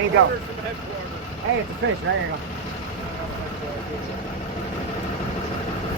There you go. Hey, it's a fish. There you go.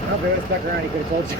Oh, if it was stuck around, he could have told you.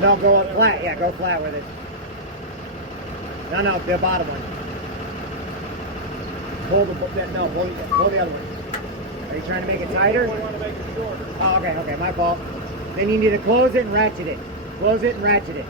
No, go up flat. Yeah, go flat with it. No, the bottom one. Hold the other one. Are you trying to make it tighter? I want to make it shorter. Oh, okay, my fault. Then you need to close it and ratchet it. Close it and ratchet it.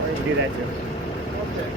Or you can do that too. Okay.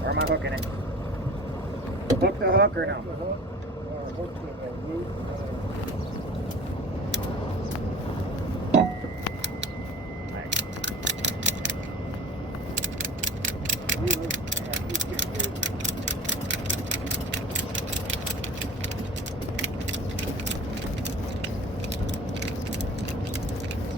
Where am I hooking it? Hook the hook or no? Hook the root.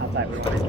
Outside we want it.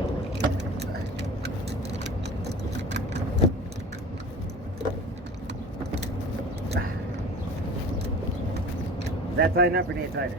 Is that tight enough or need it tighter?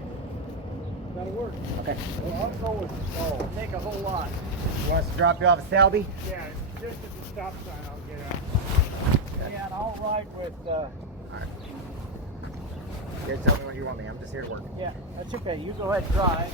That'll work. Okay. Well, I'll go with small. Make a whole lot. You want us to drop you off a Selby? Yeah, just at the stop sign I'll get out. Yeah, and I'll ride with, Alright. You tell me when you want me. I'm just here to work. yeah, that's okay. You go ahead and drive.